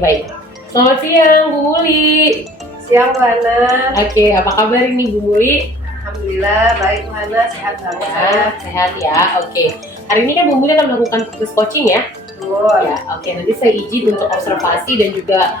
baik. Selamat siang Bu Muli. Siang Bu Hana. Oke, apa kabar ini Bu Muli? Alhamdulillah baik Bu Hana, sehat banget saya. Sehat ya. Oke. Hari ini kan Bu Muli akan melakukan proses coaching ya? Betul. Ya, oke. Nanti saya izin untuk observasi dan juga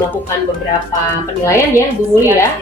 melakukan beberapa penilaian ya Bu Muli ya.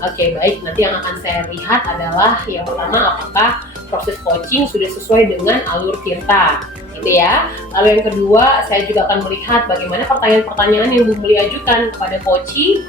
Oke, baik. Nanti yang akan saya lihat adalah yang pertama, apakah proses coaching sudah sesuai dengan alur Tirta, gitu ya. Lalu yang kedua, saya juga akan melihat bagaimana pertanyaan-pertanyaan yang Bu Muli ajukan kepada coachee.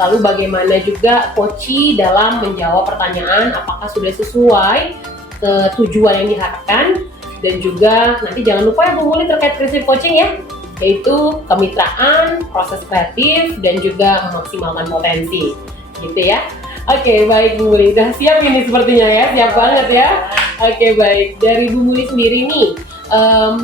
Lalu bagaimana juga coachee dalam menjawab pertanyaan, apakah sudah sesuai ke tujuan yang diharapkan. Dan juga nanti jangan lupa ya Bu Muli terkait prinsip coaching ya, yaitu kemitraan, proses kreatif, dan juga memaksimalkan potensi. Gitu ya. Oke, baik Bu Muli, udah siap ini sepertinya ya, siap banget ya. Oke, baik. Dari Bu Muli sendiri nih,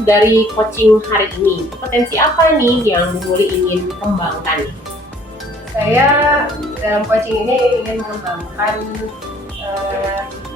dari coaching hari ini, potensi apa nih yang Bu Muli ingin kembangkan? Saya dalam coaching ini ingin mengembangkan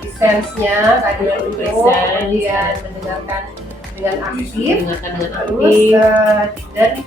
presence-nya tadi itu, kemudian mendengarkan dengan aktif, terus dan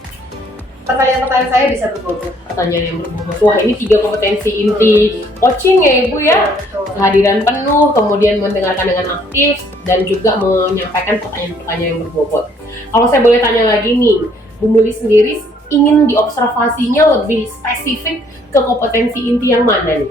pertanyaan-pertanyaan saya bisa berbobot. Pertanyaan yang berbobot. Wah, ini 3 kompetensi inti coaching ya Ibu ya. Kehadiran penuh, kemudian mendengarkan dengan aktif, dan juga menyampaikan pertanyaan-pertanyaan yang berbobot. Kalau saya boleh tanya lagi nih, Bu Muli sendiri ingin diobservasinya lebih spesifik ke kompetensi inti yang mana nih?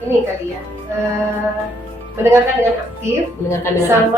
Ini kali ya, mendengarkan dengan aktif, sama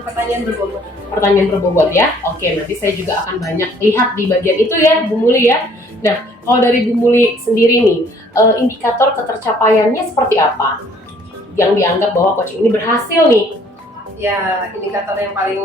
pertanyaan berbobot. Pertanyaan berbobot ya. Oke, nanti saya juga akan banyak lihat di bagian itu ya Bu Muli ya. Nah, kalau dari Bu Muli sendiri nih, indikator ketercapaiannya seperti apa yang dianggap bahwa coaching ini berhasil nih? Ya, indikator yang paling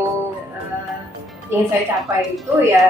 ingin saya capai itu ya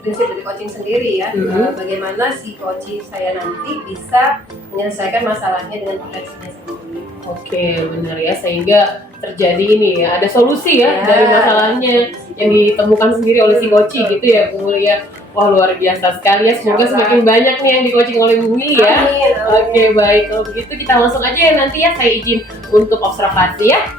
prinsip dari coaching sendiri ya. Bagaimana si coaching saya nanti bisa menyelesaikan masalahnya dengan potensinya sendiri. Oke, benar ya, sehingga terjadi ini ya, ada solusi ya dari masalahnya yang ditemukan sendiri oleh si coaching gitu ya Bu Muli ya. Wah, luar biasa sekali ya, semoga semakin banyak nih yang di coaching oleh Bu Muli ya. Oke, baik, kalau begitu kita langsung aja ya nanti ya, saya izin untuk observasi ya.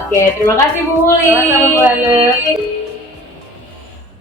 Oke, terima kasih Bu Muli.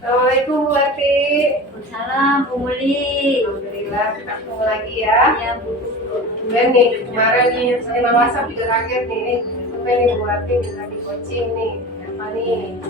Assalamualaikum Bu Lati. Waalaikumsalam Bu Muli. Alhamdulillah kita ketemu lagi ya. Ya Bu. Kemudian nih kemarin nih saya WhatsApp juga kaget nih. Ini Bu Lati minta di coaching nih. Apa nih?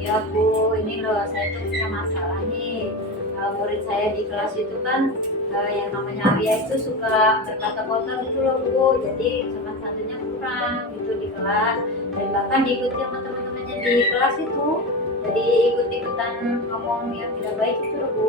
Ya Bu, ini loh saya tuh punya masalah nih. Murid saya di kelas itu kan yang namanya Arya itu suka berkata kotor gitu loh Bu. Jadi sopan santunnya kurang gitu di kelas, dan bahkan diikuti sama teman-temannya di kelas itu. Jadi ikut-ikutan ngomong yang tidak baik itu loh Bu.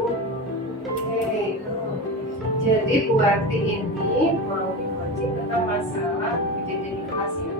Oke. Jadi Bu Lati ini mau di coaching tentang masalah kejadian di kelas ya.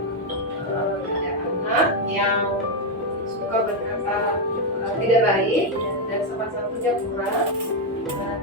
Ada anak yang suka berkata tidak baik dan sopan santunnya kurang,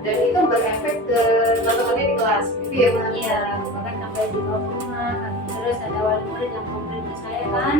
dan itu berefek ke teman-temannya di kelas, gitu ya Bu? Iya, bahkan sampai dibawa ke rumah. Terus ada wali murid yang komplain ke saya kan,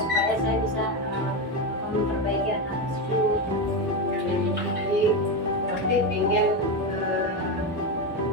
supaya saya bisa memperbaiki anak tersebut. Jadi berarti ingin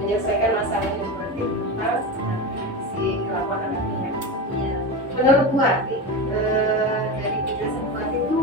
menyelesaikan masalahnya berarti tentang si kelakuan anaknya. Iya. Menurut Bu Ati, dari penjelasan Bu Ati itu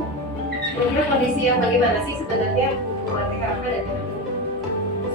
kira-kira kondisi yang bagaimana sih sebenarnya Bu Ati harapkan dari anak ini?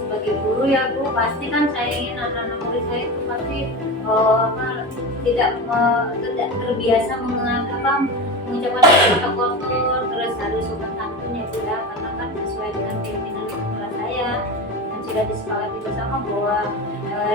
Sebagai guru ya Bu, pasti kan saya ingin anak-anak murid saya itu pasti tidak terbiasa mengucapkan kata kotor, terus harus sopan santun ya Bu ya, karena kan sesuai dengan keinginan kelas saya, dan sudah disepakati bersama bahwa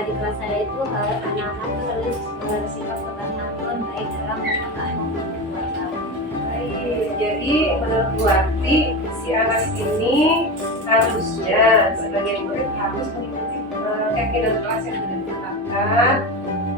di kelas saya itu anak-anak itu harus bersikap sopan santun baik dalam perkataan maupun perbuatan. Jadi menurut Bu Ati, si anak ini harusnya sebagai murid harus mengikuti keinginan kelas yang sudah ditetapkan,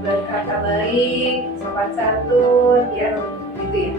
berkata baik, sopan santun, ya gitu ya.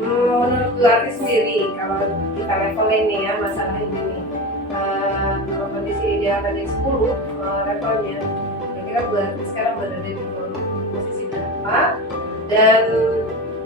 Menurut Bu Ati sendiri, kalau kita levelin nih ya masalah ini nih, kalau kondisi ideal tadi 10 levelnya, kira-kira Bu Ati sekarang berada di posisi berapa, dan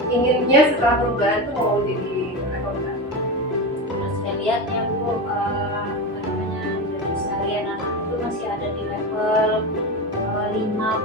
inginnya setelah perubahan tuh mau jadi level berapa? Nah, saya lihat ya Bu, dari seharian anak itu masih ada di level 5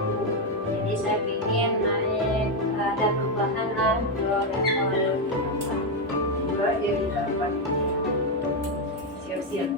Bu. Jadi saya ingin naik, ada perubahan lah ke level 2 jadi 8. Siap-siap.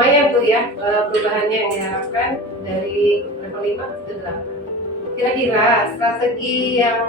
lumayan tuh ya perubahannya yang diharapkan dari level 5 ke 8. Kira-kira strategi yang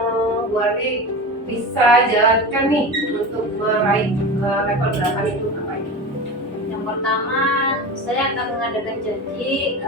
Bu Arti bisa jalankan nih untuk meraih level 8 itu apa ini? Yang pertama, saya akan mengadakan janji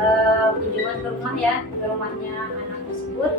kunjungan ke rumah ya, ke rumahnya anak tersebut,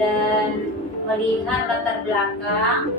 dan melihat latar belakang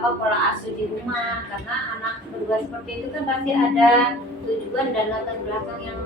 pola asuh di rumah, karena anak berbuat seperti itu kan pasti ada tujuan dan latar belakang yang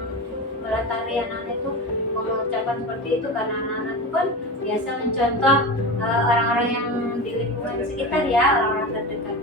melatari anak-anak itu mengucapkan seperti itu, karena anak-anak itu kan biasa mencontoh orang-orang yang di lingkungan sekitar ya, orang-orang terdekat.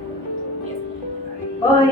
Oh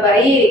baik,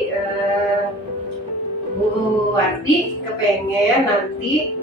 Bu Arti kepengen nanti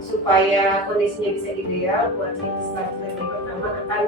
supaya kondisinya bisa ideal, Bu Arti strategi pertama akan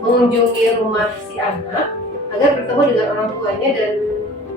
mengunjungi rumah si anak agar bertemu dengan orang tuanya dan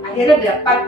akhirnya dapat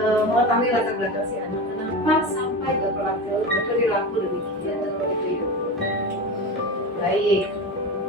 mengetahui latar belakang si anak, kenapa sampai berperilaku demikian gitu ya. Baik,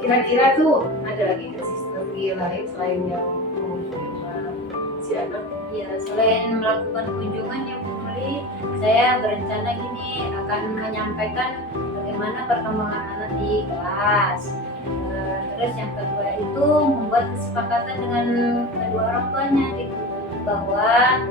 kira-kira tuh ada lagi nggak sih strategi lain selain yang mengunjungi rumah si anak? Ya, selain melakukan kunjungan yang mulai, saya berencana gini akan menyampaikan bagaimana perkembangan anak di kelas. Terus yang kedua itu membuat kesepakatan dengan kedua orang tuanya gitu, bahwa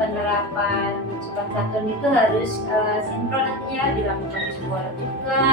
penerapan sopan santun itu harus sinkron nantinya, dilakukan di sekolah juga,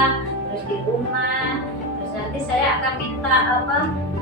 terus di rumah. Terus nanti saya akan minta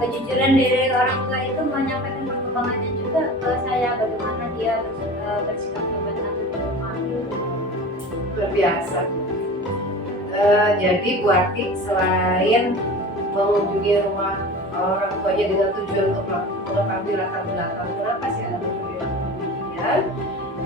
kejujuran dari orang tua itu menyampaikan perkembangannya juga ke saya, bagaimana dia bersikap sopan santun di rumah gitu. Luar biasa. Jadi Bu Arti selain mengunjungi rumah orang tuanya dengan tujuan untuk mengetahui latar belakang kenapa sih anak berperilaku demikian,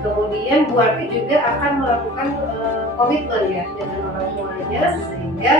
kemudian Bu Arti juga akan melakukan komitmen ya dengan orang tuanya, sehingga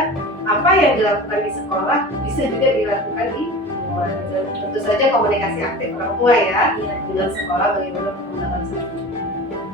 apa yang dilakukan di sekolah bisa juga dilakukan di rumah. Dan tentu saja komunikasi aktif orang tua ya dengan sekolah, bagaimana perkembangan sekolah.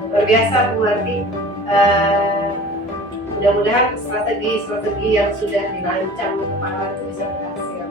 Luar biasa Bu Arti. Mudah-mudahan strategi yang sudah dirancang di kepala itu bisa berhasil.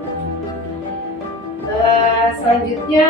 Selanjutnya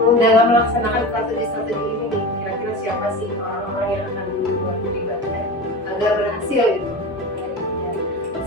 dalam melaksanakan strategi ini nih, kira-kira siapa sih orang-orang yang akan dilibatkan agar berhasil gitu?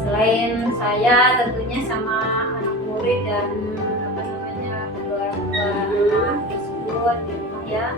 Selain saya tentunya sama anak murid dan kedua orang tua anak tersebut di rumah ya,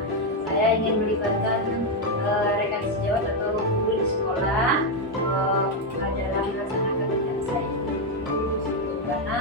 saya ingin melibatkan rekan sejawat atau guru di sekolah dalam melaksanakan kerjaan saya ini, karena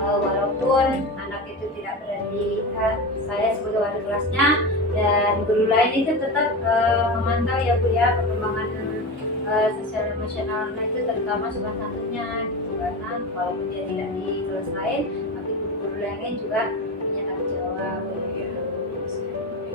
walaupun anak itu tidak berada di saya sebagai wali kelasnya, dan guru lain itu tetap memantau ya Bu ya perkembangan sosial emosional anak itu, terutama sopan santunnya gitu, karena walaupun dia tidak di kelas lain tapi guru-guru lain juga punya tanggung jawab gitu.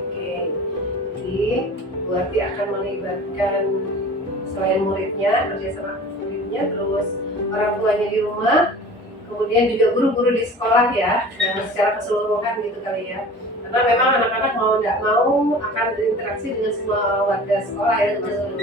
Oke, jadi Bu Arti akan melibatkan selain muridnya, kerjasama muridnya, terus orang tuanya di rumah, kemudian juga guru-guru di sekolah ya, yang secara keseluruhan gitu kali ya. Karena memang anak-anak mau nggak mau akan berinteraksi dengan semua warga sekolah ya, termasuk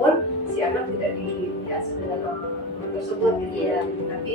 pun si anak tidak diasuh dengan guru tersebut gitu ya. Tapi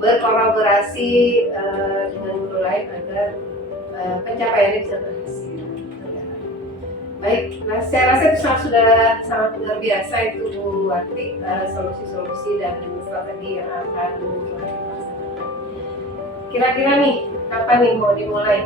berkolaborasi dengan guru lain agar pencapaiannya bisa berhasil. Baik, nah saya rasa itu sudah sangat luar biasa itu Bu Arti, solusi-solusi dan strategi yang akan dilaksanakan. Kira-kira nih, kapan nih mau dimulai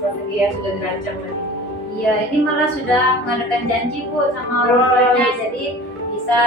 strategi yang sudah dirancang tadi? Iya, ini malah sudah mengadakan janji Bu sama orang tuanya, jadi bisa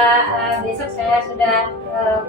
besok saya sudah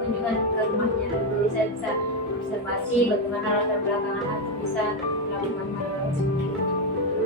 kunjungan ke rumahnya, jadi saya bisa observasi bagaimana latar belakang anak itu bisa melakukan hal seperti itu.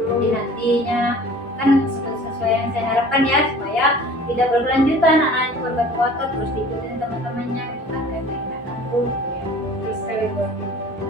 Jadi nantinya kan sesuai yang saya harapkan ya, supaya tidak berkelanjutan anak itu berbuat kotor terus diikutin teman-temannya gitu kan, kayak aku ya. Terus sekali Bu,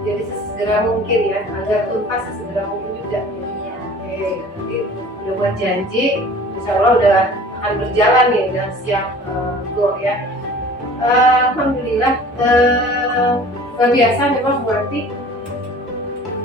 jadi sesegera mungkin ya, agar tuntas sesegera mungkin juga. Iya. Oke, nanti udah buat janji, insya Allah udah akan berjalan nih, udah siap go ya. Alhamdulillah, luar biasa memang Bu Arti.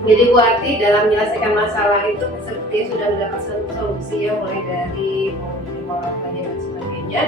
Jadi Bu Arti dalam menyelesaikan masalah itu sepertinya sudah mendapat solusi ya, mulai dari menerima orang tuanya dan sebagainya.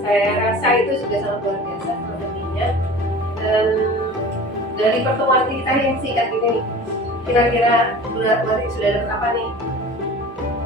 Saya rasa itu sudah sangat luar biasa strateginya. Dan dari pertemuan kita yang singkat ini nih, kira-kira Bu Wati sudah dapat apa nih?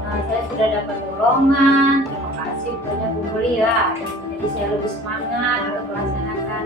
Nah, saya sudah dapat dorongan. Terima kasih banyak Bu Muli ya. Jadi saya lebih semangat untuk melaksanakan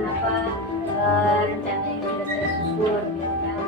rencana yang sudah saya susun gitu kan.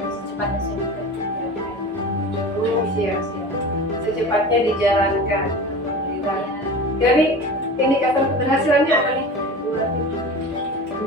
Dan secepatnya saya bisa jalankan. Siap. Secepatnya dijalankan. Alhamdulillah. Ya, Jadi indikator keberhasilannya apa nih, Bu Wati?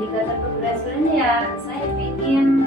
indikator keberhasilannya ya saya ingin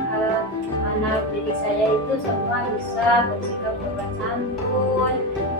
anak didik saya itu semua bisa bersikap sopan santun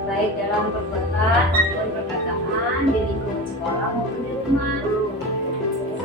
baik dalam perbuatan maupun perkataan di lingkungan sekolah maupun di rumah.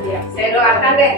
Siap. Saya doakan deh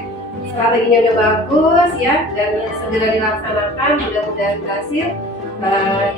strateginya udah bagus ya dan segera dilaksanakan, mudah-mudahan berhasil.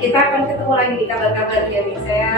Kita akan ketemu lagi di kabar-kabar ya nih. Saya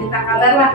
minta kabar lah.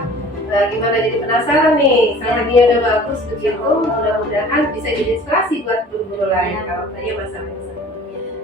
Gimana, jadi penasaran nih, strateginya udah bagus begitu, mudah-mudahan bisa jadi inspirasi buat guru-guru lain kalau tanya masalahnya.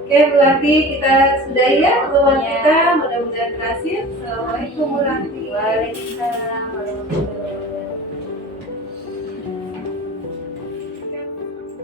Oke Bu Wati, kita sudahi ya pertemuan kita, mudah-mudahan berhasil. Assalamualaikum Bu Wati. Waalaikumsalam warahmatullahi wabarakatuh.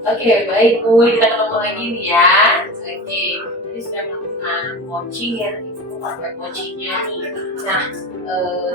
Oke, baik Bu, kita ketemu lagi nih ya. Oke, tadi sudah melakukan coaching ya, itu pakai coachingnya nih. Nah,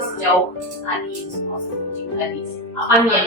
sejauh tadi proses coaching tadi, apa nih yang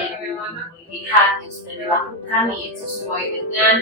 dilihat yang sudah dilakukan nih yang sesuai dengan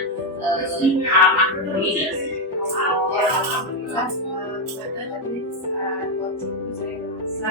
harapan Bu ini? Alhamdulillah, karena tadi saat coaching itu saya merasa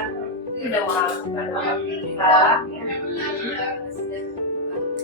sudah melakukan alhamdulillah ya, sudah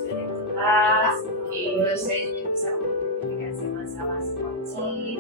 jelas, terus saya juga bisa mengidentifikasi masalah coaching,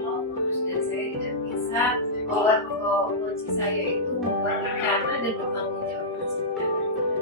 dan saya tidak bisa membuat coaching saya itu membuat rencana dan bertanggung jawab.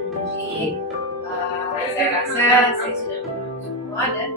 Jadi saya rasa saya sudah melakukan semua dan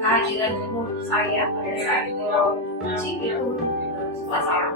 kehadiran penuh saya pada saat coaching itu sudah saya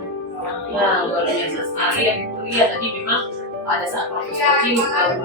Ya, luar biasa sekali ya Bu ya. Tadi memang pada saat proses coaching sudah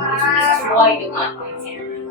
sesuai dengan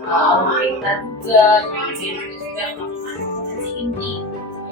awal kita juga, kemudian juga melakukan potensi inti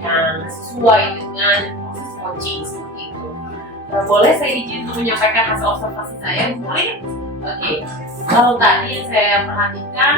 yang sesuai dengan proses coaching seperti itu. Boleh saya izin untuk menyampaikan hasil observasi saya, boleh? Oke. Kalau tadi yang saya perhatikan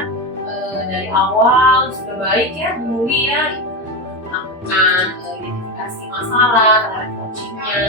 dari awal sudah baik ya Bu Muli ya, melakukan identifikasi masalah terhadap coachingnya,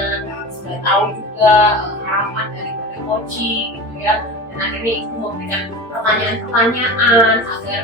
sudah tahu juga harapan dari coaching gitu ya, dan akhirnya itu memberikan pertanyaan-pertanyaan agar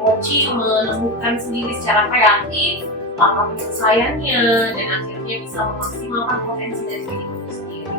coaching menemukan sendiri secara kreatif langkah penyelesaiannya dan akhirnya bisa memaksimalkan potensi dari diri itu sendiri.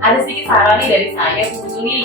Ada sedikit saran nih dari saya Bu Muli,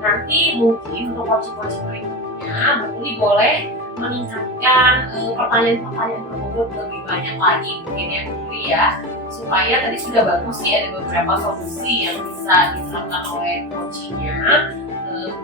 nanti mungkin untuk coaching-coaching berikutnya Bu Muli boleh meningkatkan pertanyaan-pertanyaan berbobot lebih banyak lagi mungkin ya Bu Muli ya, supaya tadi sudah bagus sih ada beberapa solusi yang bisa diterapkan oleh coachingnya.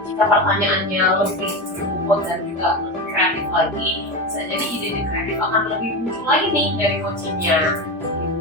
Jika pertanyaannya lebih berbobot dan juga lebih kreatif lagi, bisa jadi ide-ide kreatif akan lebih muncul lagi nih dari coachingnya.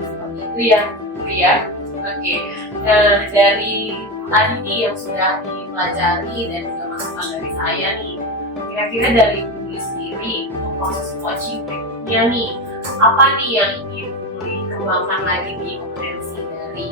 Seperti itu ya Bu ya. Oke, nah dari tadi nih yang sudah dipelajari dan juga masukan dari saya nih, kira-kira dari Bu Muli sendiri untuk proses coaching berikutnya nih, apa nih yang ingin Bu Muli kembangkan lagi di kompetensi dari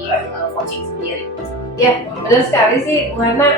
coaching sendiri? Ya, benar sekali sih Bu Hana.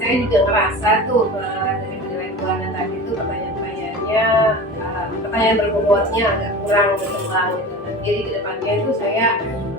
Saya juga ngerasa tuh dari penilaian Bu Hana tadi itu pertanyaan-pertanyaannya, pertanyaan berbobotnya agak kurang berkembang gitu. Jadi ke depannya itu saya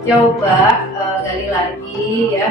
coba gali lagi ya,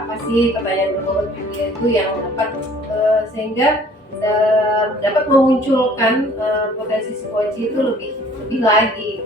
apa sih pertanyaan berbobot dia itu yang dapat sehingga dapat memunculkan potensi psikologi itu lebih lagi.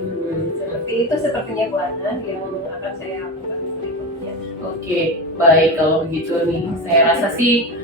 Seperti itu sepertinya Bu Hana yang akan saya lakukan berikutnya. Oke, baik kalau begitu nih. Saya rasa sih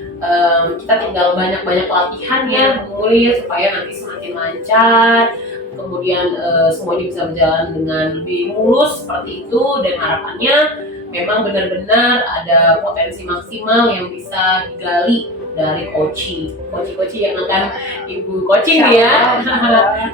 kita tinggal banyak-banyak latihan ya Bu Muli ya, supaya nanti semakin lancar. Kemudian semuanya bisa berjalan dengan lebih mulus seperti itu, dan harapannya memang benar-benar ada potensi maksimal yang bisa digali dari coaching yang akan Ibu coaching ya.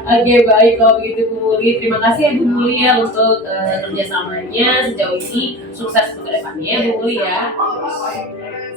Oke, baik kalau begitu Bu Muli. Terima kasih ya Bu Muli ya untuk kerjasamanya sejauh ini. Sukses untuk kedepannya ya Bu Muli ya.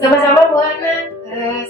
Sama-sama Bu Hana.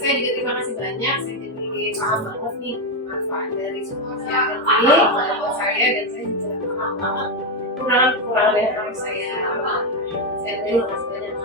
Saya juga terima kasih banyak. Saya jadi paham banget nih manfaat dari semua siaran ini buat saya, dan saya juga paham banget kekurangan yang harus saya terima kasih banyak.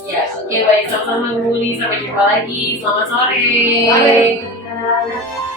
Ya, oke baik, sama-sama Bu Muli. Sampai jumpa lagi. Selamat sore. Waalaikumsalam.